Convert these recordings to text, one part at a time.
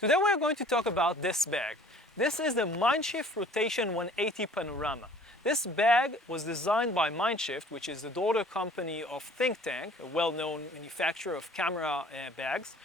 Today we are going to talk about this bag. This is the Mindshift Rotation 180 Panorama. This bag was designed by Mindshift, which is the daughter company of Think Tank, a well-known manufacturer of camera bags,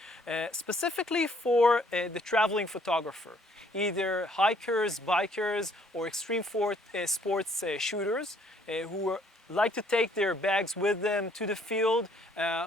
specifically for the traveling photographer, either hikers, bikers, or extreme sports shooters who like to take their bags with them to the field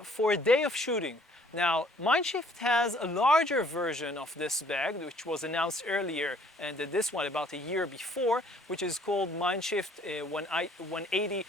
for a day of shooting. Now, Mindshift has a larger version of this bag, which was announced earlier, and this one about a year before, which is called Mindshift 180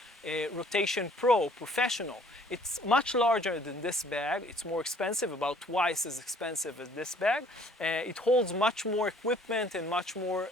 Rotation Pro Professional. It's much larger than this bag. It's more expensive, about twice as expensive as this bag. It holds much more equipment and much more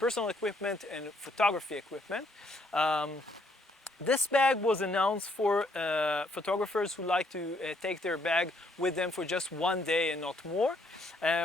personal equipment and photography equipment. This bag was announced for photographers who like to take their bag with them for just one day and not more.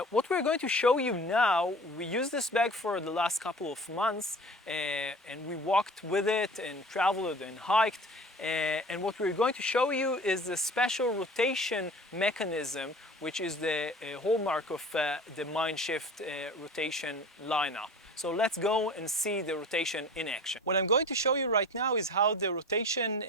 What we're going to show you now, we used this bag for the last couple of months and we walked with it and traveled and hiked. And what we're going to show you is the special rotation mechanism, which is the hallmark of the Mindshift rotation lineup. So let's go and see the rotation in action. What I'm going to show you right now is how the rotation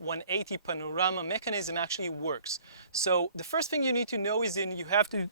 180 panorama mechanism actually works. So the first thing you need to know is you have to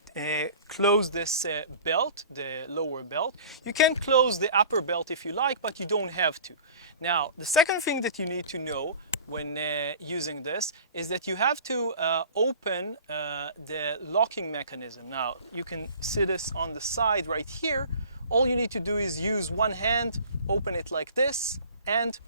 close this belt, the lower belt. You can close the upper belt if you like, but you don't have to. Now, the second thing that you need to know when using this is that you have to open the locking mechanism. Now, you can see this on the side right here. All you need to do is use one hand, open it like this, and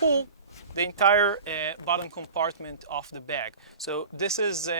pull the entire bottom compartment of the bag. So this is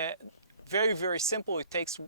very, very simple. It takes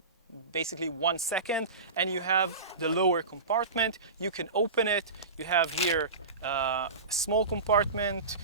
basically 1 second, and you have the lower compartment. You can open it. You have here a small compartment,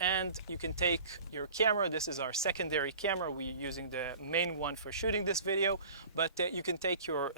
and you can take your camera. This is our secondary camera. We're using the main one for shooting this video, but you can take your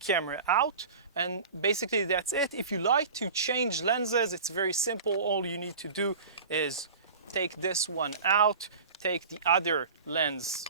camera out, and basically that's it. If you like to change lenses, it's very simple. All you need to do is take this one out, take the other lens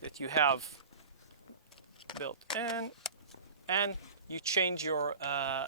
that you have built in, and you change your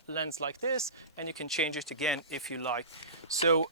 lens like this, and you can change it again if you like. So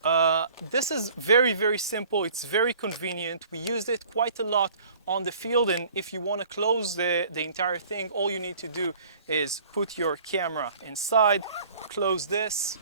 this is very, very simple. It's very convenient. We used it quite a lot on the field, and if you want to close the entire thing, all you need to do is put your camera inside, close this,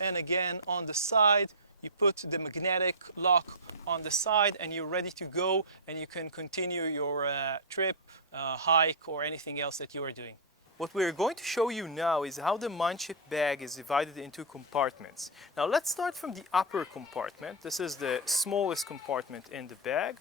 and again on the side, you put the magnetic lock on the side, and you're ready to go, and you can continue your trip, hike, or anything else that you are doing. What we're going to show you now is how the Mindshift bag is divided into compartments. Now let's start from the upper compartment. This is the smallest compartment in the bag.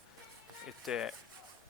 It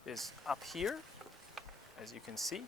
is up here, as you can see.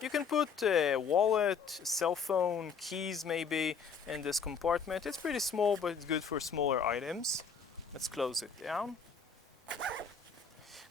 You can put a wallet, cell phone, keys maybe in this compartment. It's pretty small, but it's good for smaller items. Let's close it down.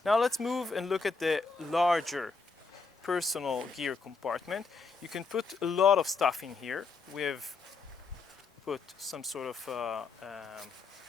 Now let's move and look at the larger personal gear compartment. You can put a lot of stuff in here. We've put some sort of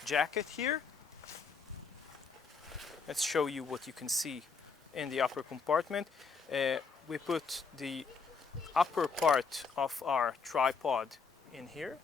jacket here. Let's show you what you can see in the upper compartment. We put the upper part of our tripod in here.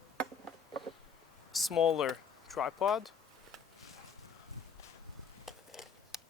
Smaller tripod.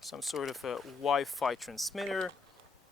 Some sort of a Wi-Fi transmitter,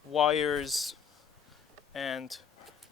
wires, and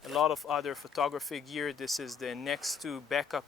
a lot of other photography gear. This is the next to backup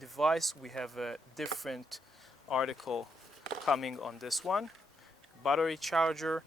device. We have a different article coming on this one. Battery charger.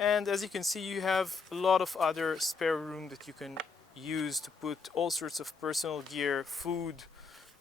And as you can see, you have a lot of other spare room that you can use to put all sorts of personal gear, food,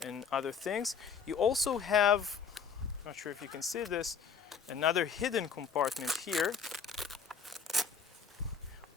and other things. You also have, not sure if you can see this, another hidden compartment here,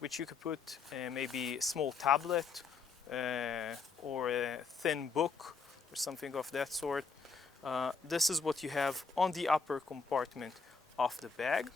which you could put maybe a small tablet or a thin book or something of that sort. This is what you have on the upper compartment of the bag.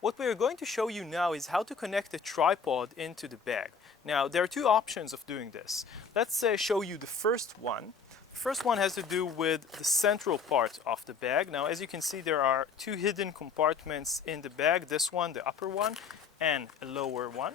What What we are going to show you now is how to connect a tripod into the bag. Now, there are two options of doing this. Let's show you the first one. The first one has to do with the central part of the bag. Now, as you can see, there are two hidden compartments in the bag. This one, the upper one, and a lower one.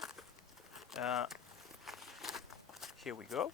Here we go.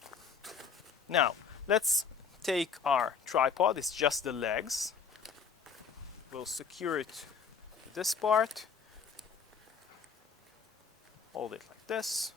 Now, let's take our tripod. It's just the legs. We'll secure it to this part. Hold it like this.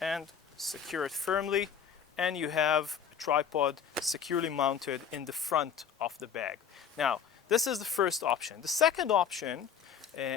And secure it firmly. And you have a tripod securely mounted in the front of the bag. Now, this is the first option. The second option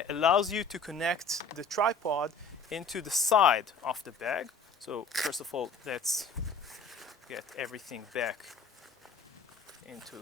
allows you to connect the tripod into the side of the bag. So first of all, let's get everything back into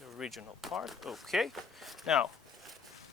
the original part. Okay. Now,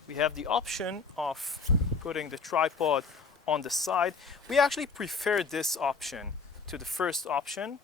we have the option of putting the tripod on the side. We actually prefer this option to the first option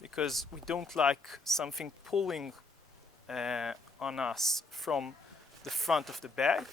because we don't like something pulling on us from the front of the bag.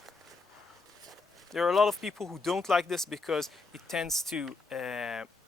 There are a lot of people who don't like this because it tends to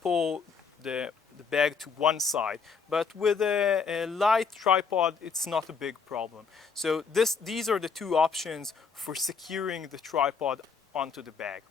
pull the bag to one side. But with a light tripod, it's not a big problem. So these are the two options for securing the tripod onto the bag.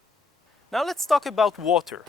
Now let's talk about water.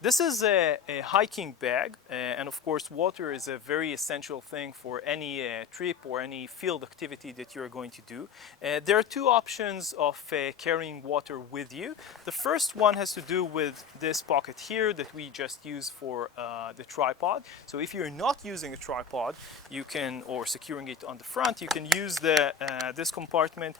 This is a hiking bag, and of course water is a very essential thing for any trip or any field activity that you're going to do. There are two options of carrying water with you. The first one has to do with this pocket here that we just use for the tripod. So if you're not using a tripod, you can, or securing it on the front, you can use this compartment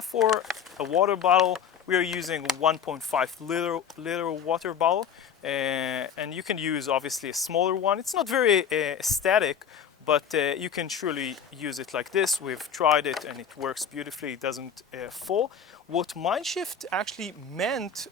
for a water bottle. We are using 1.5 liter water bottle, and you can use obviously a smaller one. It's not very aesthetic, but you can surely use it like this. We've tried it and it works beautifully. It doesn't fall. What Mindshift actually meant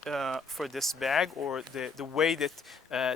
for this bag, or the way that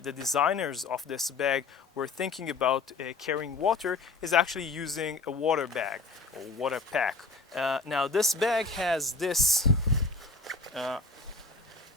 the designers of this bag were thinking about carrying water, is actually using a water bag or water pack. Now this bag has this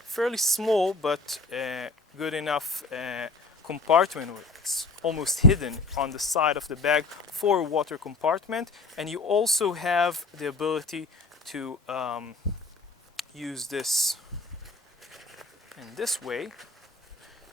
fairly small but good enough compartment. It's almost hidden on the side of the bag for a water compartment, and you also have the ability to use this in this way.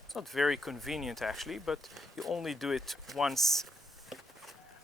It's not very convenient actually, but you only do it once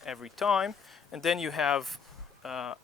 every time, and then you have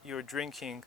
your drinking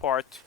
part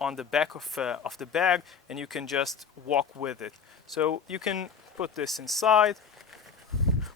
on the back of the bag, and you can just walk with it. So you can put this inside.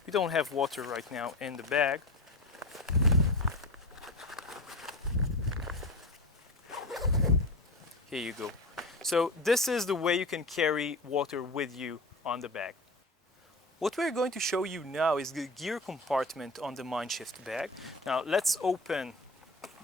We don't have water right now in the bag. Here you go. So this is the way you can carry water with you on the bag. What we're going to show you now is the gear compartment on the Mindshift bag. Now let's open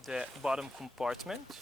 the bottom compartment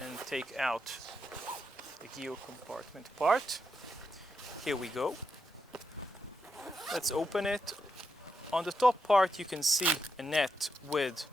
and take out the gear compartment part. Here we go. Let's open it. On the top part you can see a net with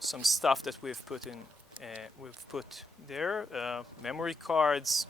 some stuff that we've put there, memory cards,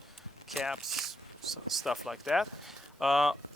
caps, stuff like that.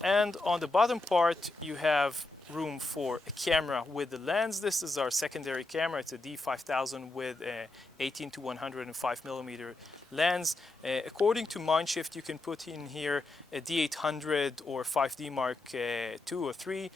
And on the bottom part you have room for a camera with the lens. This is our secondary camera. It's a D5000 with a 18 to 105 millimeter lens. According to Mindshift, you can put in here a D800 or 5D Mark II or 3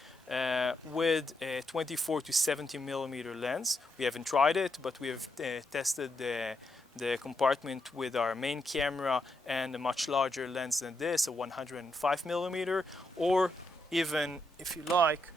with a 24 to 70 millimeter lens. We haven't tried it, but we have tested the compartment with our main camera and a much larger lens than this, a 105 millimeter, or even, if you like,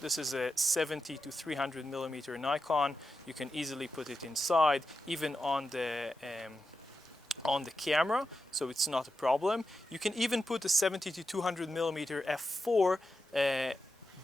this is a 70 to 300 millimeter Nikon. You can easily put it inside, even on the camera, so it's not a problem. You can even put a 70 to 200 millimeter f4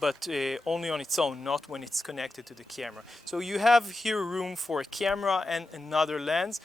but only on its own, not when it's connected to the camera. So you have here room for a camera and another lens,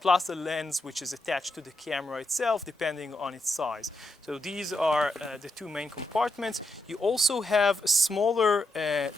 plus a lens which is attached to the camera itself, depending on its size. So these are the two main compartments. You also have a smaller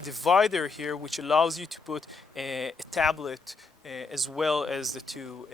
divider here, which allows you to put a tablet as well as the two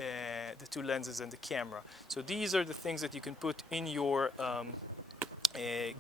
lenses and the camera. So these are the things that you can put in your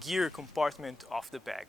gear compartment of the bag.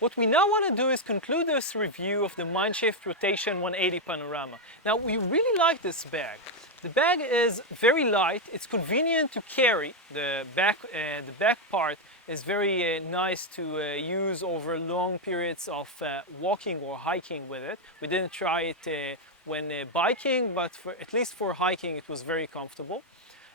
What we now want to do is conclude this review of the Mindshift Rotation 180 Panorama. Now, we really like this bag. The bag is very light, it's convenient to carry. The back part is very nice to use over long periods of walking or hiking with it. We didn't try it when biking, but at least for hiking it was very comfortable.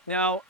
Now,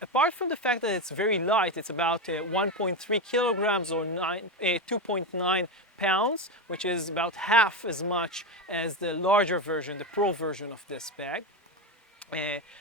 apart from the fact that it's very light, it's about 1.3 kilograms or 2.9 pounds, which is about half as much as the larger version, the Pro version of this bag.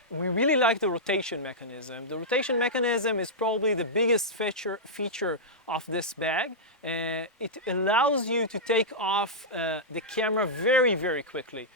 We really like the rotation mechanism. The rotation mechanism is probably the biggest feature of this bag. It allows you to take off the camera very, very quickly.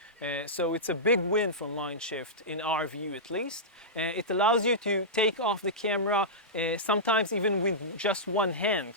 So it's a big win for Mindshift, in our view at least. It allows you to take off the camera sometimes even with just one hand,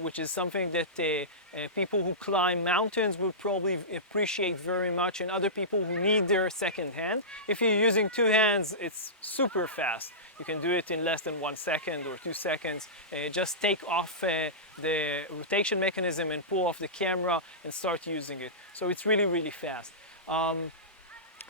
which is something that people who climb mountains will probably appreciate very much, and other people who need their second hand. If you're using two hands, it's super fast. You can do it in less than 1 second or 2 seconds. Just take off the rotation mechanism and pull off the camera and start using it. So it's really, really fast.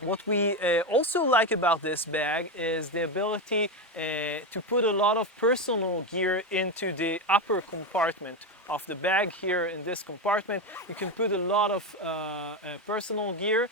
What we also like about this bag is the ability to put a lot of personal gear into the upper compartment of the bag. Here in this compartment you can put a lot of personal gear,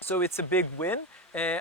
so it's a big win.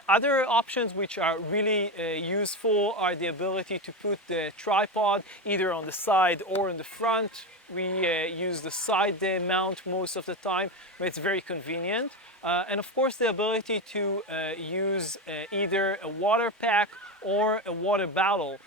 Other options which are really useful are the ability to put the tripod either on the side or in the front. We use the side mount most of the time, but it's very convenient. And of course the ability to use either a water pack or a water bottle,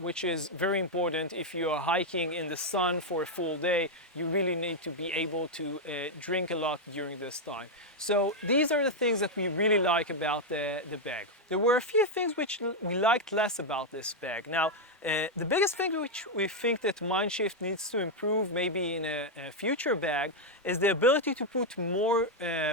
which is very important if you are hiking in the sun for a full day. You really need to be able to drink a lot during this time. So these are the things that we really like about the bag. There were a few things which we liked less about this bag. Now, the biggest thing which we think that Mindshift needs to improve maybe in a future bag is the ability to put more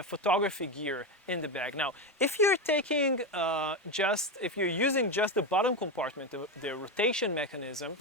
photography gear in the bag. Now, if you're taking if you're using just the bottom compartment, the rotation mechanism,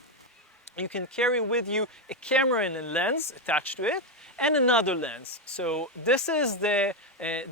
you can carry with you a camera and a lens attached to it and another lens. So this is the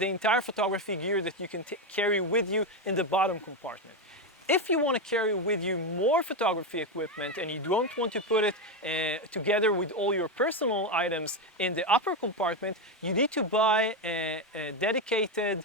entire photography gear that you can carry with you in the bottom compartment. If you want to carry with you more photography equipment and you don't want to put it together with all your personal items in the upper compartment, you need to buy a dedicated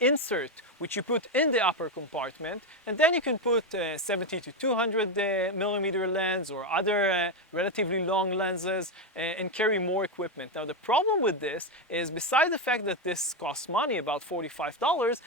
insert which you put in the upper compartment, and then you can put 70 to 200 millimeter lens or other relatively long lenses and carry more equipment. Now the problem with this is, besides the fact that this costs money, about $45,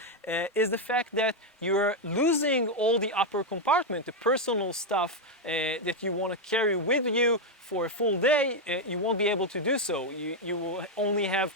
is the fact that you're losing all the upper compartment, the personal stuff that you want to carry with you for a full day. You won't be able to do so. You will only have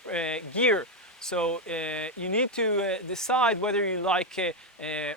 gear. So you need to decide whether you like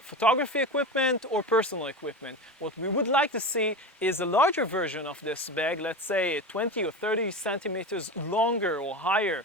photography equipment or personal equipment. What we would like to see is a larger version of this bag, let's say 20 or 30 centimeters longer or higher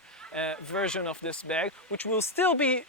version of this bag, which will still be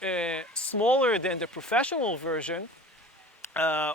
smaller than the professional version,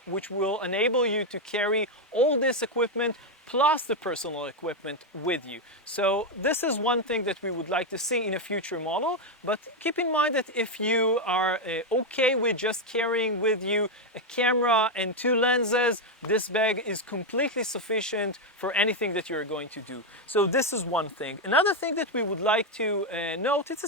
which will enable you to carry all this equipment plus the personal equipment with you. So this is one thing that we would like to see in a future model, but keep in mind that if you are okay with just carrying with you a camera and two lenses, this bag is completely sufficient for anything that you're going to do. So this is one thing. Another thing that we would like to note, it's a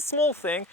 small thing,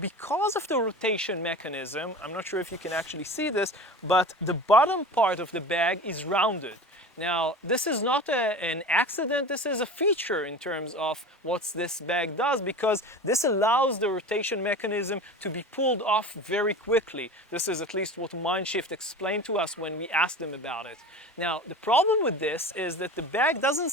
because of the rotation mechanism, I'm not sure if you can actually see this, but the bottom part of the bag is rounded. Now, this is not an accident, this is a feature in terms of what this bag does, because this allows the rotation mechanism to be pulled off very quickly. This is at least what Mindshift explained to us when we asked them about it. Now, the problem with this is that the bag doesn't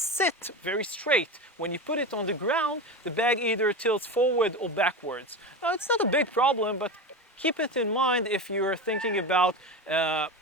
sit very straight. When you put it on the ground, the bag either tilts forward or backwards. Now, it's not a big problem, but keep it in mind if you're thinking about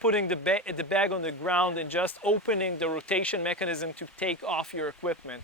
putting the bag on the ground and just opening the rotation mechanism to take off your equipment.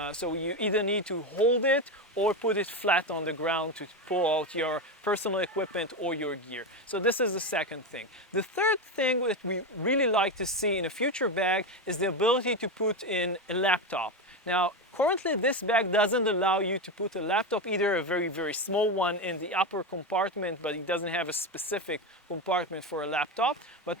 So you either need to hold it or put it flat on the ground to pull out your personal equipment or your gear. So this is the second thing. The third thing that we really like to see in a future bag is the ability to put in a laptop. Now, currently this bag doesn't allow you to put a laptop, either a very, very small one in the upper compartment, but it doesn't have a specific compartment for a laptop. But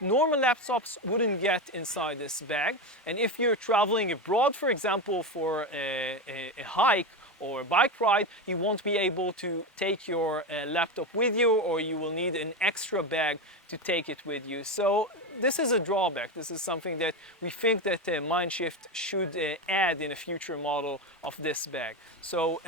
normal laptops wouldn't get inside this bag. And if you're traveling abroad, for example, for a hike or a bike ride, you won't be able to take your laptop with you, or you will need an extra bag to take it with you. So this is a drawback. This is something that we think that Mindshift should add in a future model of this bag. So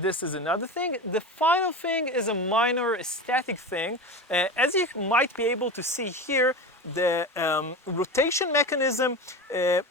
this is another thing. The final thing is a minor aesthetic thing. As you might be able to see here, the rotation mechanism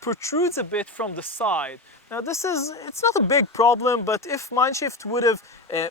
protrudes a bit from the side. Now it's not a big problem, but if Mindshift would have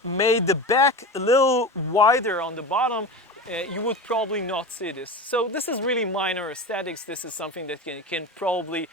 made the back a little wider on the bottom, you would probably not see this. So this is really minor aesthetics. This is something that can probably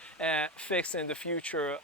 fix in the future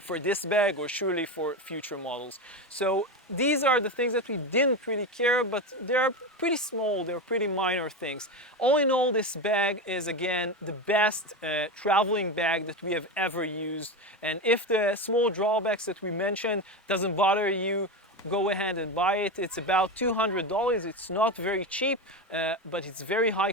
for this bag, or surely for future models. So these are the things that we didn't really care, but they're pretty small, they're pretty minor things. All in all, this bag is again the best traveling bag that we have ever used. And if the small drawbacks that we mentioned doesn't bother you, go ahead and buy it. It's about $200. It's not very cheap, but it's very high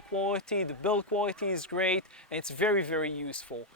quality. The build quality is great, and it's very, very useful.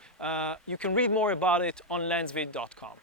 You can read more about it on lensvid.com.